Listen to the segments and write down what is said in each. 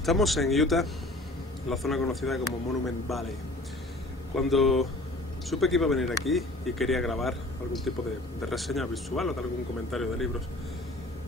Estamos en Utah, en la zona conocida como Monument Valley. Cuando supe que iba a venir aquí y quería grabar algún tipo de reseña visual o de algún comentario de libros,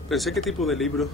pensé qué tipo de libro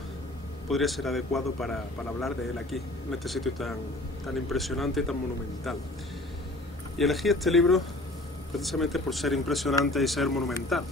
podría ser adecuado para hablar de él aquí, en este sitio tan impresionante y tan monumental. Y elegí este libro precisamente por ser impresionante y ser monumental,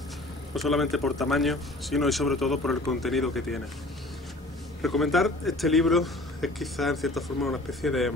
no solamente por tamaño, sino y sobre todo por el contenido que tiene. Recomendar este libro es quizá en cierta forma una especie de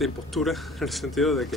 impostura, en el sentido de que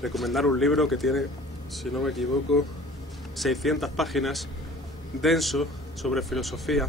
recomendar un libro que tiene, si no me equivoco, 600 páginas, denso, sobre filosofía,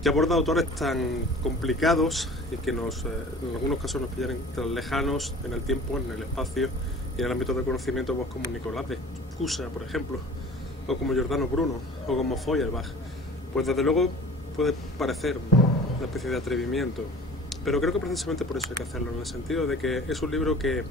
que aborda autores tan complicados y que en algunos casos nos pillan tan lejanos en el tiempo, en el espacio y en el ámbito del conocimiento, pues como Nicolás de Cusa, por ejemplo, o como Giordano Bruno, o como Feuerbach. Pues desde luego puede parecer una especie de atrevimiento, pero creo que precisamente por eso hay que hacerlo, en el sentido de que es un libro que,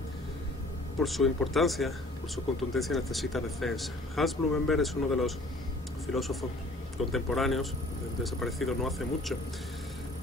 por su importancia, por su contundencia, necesita defensa. Hans Blumenberg es uno de los filósofos contemporáneos, desaparecido no hace mucho,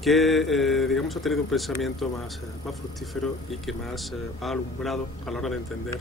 que digamos ha tenido un pensamiento más fructífero y que más ha alumbrado a la hora de entender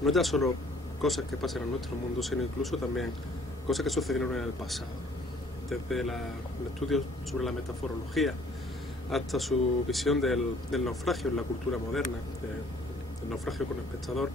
no ya solo cosas que pasan en nuestro mundo, sino incluso también cosas que sucedieron en el pasado. Desde el estudio sobre la metaforología hasta su visión del naufragio en la cultura moderna, del naufragio con el espectador,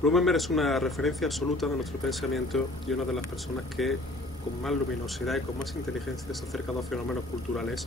Blumenberg es una referencia absoluta de nuestro pensamiento y una de las personas que con más luminosidad y con más inteligencia se ha acercado a fenómenos culturales,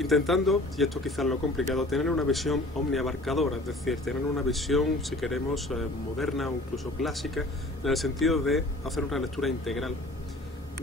intentando, y esto quizás es lo complicado, tener una visión omniabarcadora, es decir, tener una visión, si queremos, moderna o incluso clásica, en el sentido de hacer una lectura integral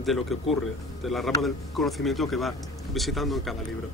de lo que ocurre, de la rama del conocimiento que va visitando en cada libro.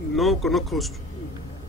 No conozco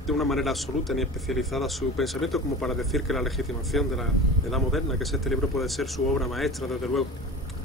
de una manera absoluta ni especializada su pensamiento como para decir que la legitimación de la edad moderna, que es este libro, puede ser su obra maestra, desde luego.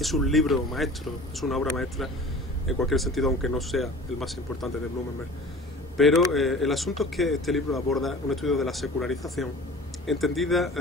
Es un libro maestro, es una obra maestra en cualquier sentido, aunque no sea el más importante de Blumenberg. Pero el asunto es que este libro aborda un estudio de la secularización, entendida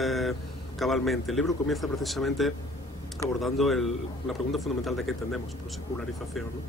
cabalmente. El libro comienza precisamente abordando la pregunta fundamental de qué entendemos por secularización, ¿no?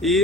Y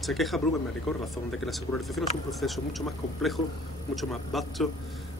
se queja Blumenberg, y con razón, de que la secularización es un proceso mucho más complejo, mucho más vasto,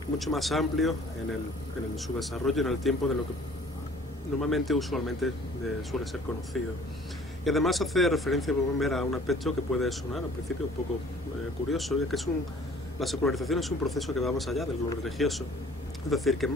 mucho más amplio en su desarrollo en el tiempo de lo que normalmente, usualmente, suele ser conocido. Y además hace referencia Blumenberg a un aspecto que puede sonar al principio un poco curioso, y es que la secularización es un proceso que va más allá de lo religioso, es decir, que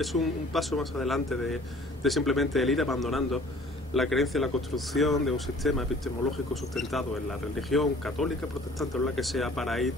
es un paso más adelante de simplemente el ir abandonando la creencia en la construcción de un sistema epistemológico sustentado en la religión católica, protestante o la que sea, para ir,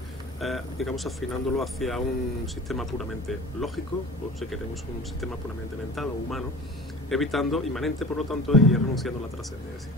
digamos, afinándolo hacia un sistema puramente lógico, o si queremos un sistema puramente mental o humano, evitando, inmanente por lo tanto, y renunciando a la trascendencia.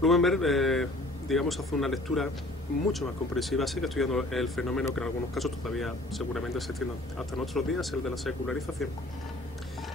Blumenberg, digamos, hace una lectura mucho más comprensiva, sigue estudiando el fenómeno que en algunos casos todavía seguramente se extiende hasta nuestros días, el de la secularización.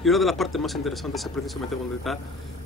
Y una de las partes más interesantes es precisamente donde está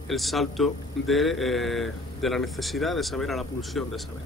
el salto de la necesidad de saber a la pulsión de saber.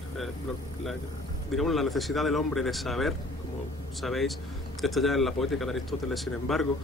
Digamos, la necesidad del hombre de saber, como sabéis, esto ya en la poética de Aristóteles, sin embargo,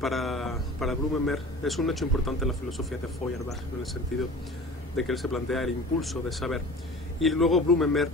para Blumenberg es un hecho importante en la filosofía de Feuerbach, en el sentido de que él se plantea el impulso de saber. Y luego Blumenberg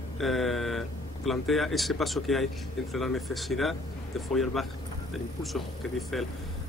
plantea ese paso que hay entre la necesidad de Feuerbach, del impulso que dice él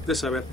de saber,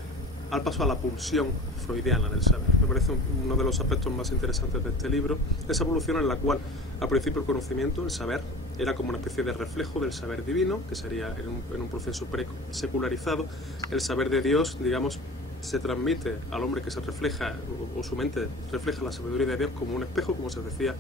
al paso a la pulsión freudiana del saber. Me parece uno de los aspectos más interesantes de este libro, esa evolución en la cual al principio el conocimiento, el saber, era como una especie de reflejo del saber divino, que sería en un proceso pre-secularizado. El saber de Dios, digamos, se transmite al hombre que se refleja, o su mente refleja la sabiduría de Dios como un espejo, como se decía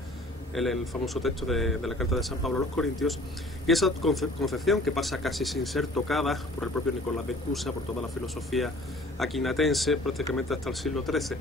en el famoso texto de la carta de San Pablo a los Corintios, y esa concepción que pasa casi sin ser tocada por el propio Nicolás de Cusa, por toda la filosofía aquinatense, prácticamente hasta el siglo XIII.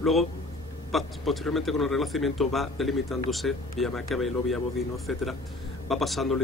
Luego, posteriormente con el Renacimiento, va delimitándose vía Maquiavelo, vía Bodino, etcétera, va pasando,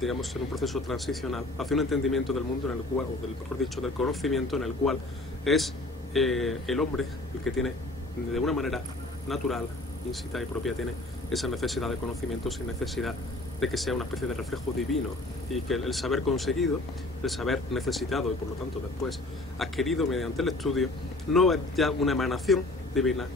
digamos, en un proceso transicional hacia un entendimiento del mundo en el cual, o mejor dicho, del conocimiento en el cual es el hombre el que tiene, de una manera natural, incita y propia, tiene esa necesidad de conocimiento sin necesidad de que sea una especie de reflejo divino, y que el saber conseguido, el saber necesitado y por lo tanto después adquirido mediante el estudio, no es ya una emanación divina,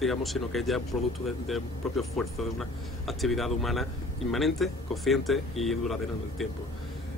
digamos, sino que es ya un producto de un propio esfuerzo, de una actividad humana inmanente, consciente y duradera en el tiempo.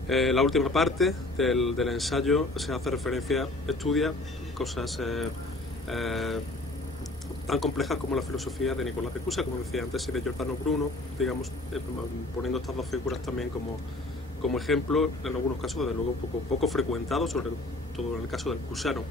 La última parte del ensayo se hace referencia, estudia cosas tan complejas como la filosofía de Nicolás de Cusa, como decía antes, y de Giordano Bruno, digamos, poniendo estas dos figuras también como ejemplo, en algunos casos, desde luego, poco frecuentado, sobre todo en el caso del cusano.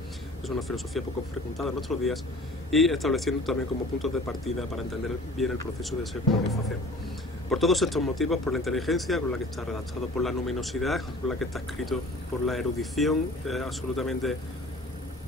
Es una filosofía poco frecuentada en nuestros días, y estableciendo también como puntos de partida para entender bien el proceso de secularización. Por todos estos motivos, por la inteligencia con la que está redactado, por la luminosidad con la que está escrito, por la erudición absolutamente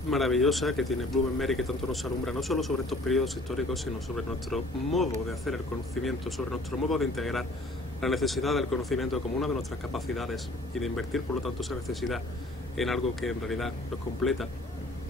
maravillosa que tiene Blumenberg y que tanto nos alumbra no solo sobre estos periodos históricos, sino sobre nuestro modo de hacer el conocimiento, sobre nuestro modo de integrar la necesidad del conocimiento como una de nuestras capacidades y de invertir, por lo tanto, esa necesidad en algo que en realidad nos completa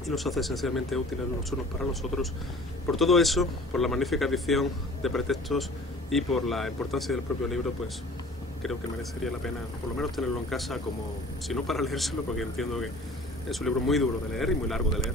y nos hace esencialmente útiles los unos para los otros. Por todo eso, por la magnífica edición de pretextos y por la importancia del propio libro, pues creo que merecería la pena por lo menos tenerlo en casa, como si no para leérselo, porque entiendo que es un libro muy duro de leer y muy largo de leer.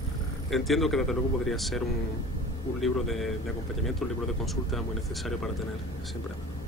Entiendo que desde luego podría ser un libro de acompañamiento, un libro de consulta muy necesario para tener siempre a mano.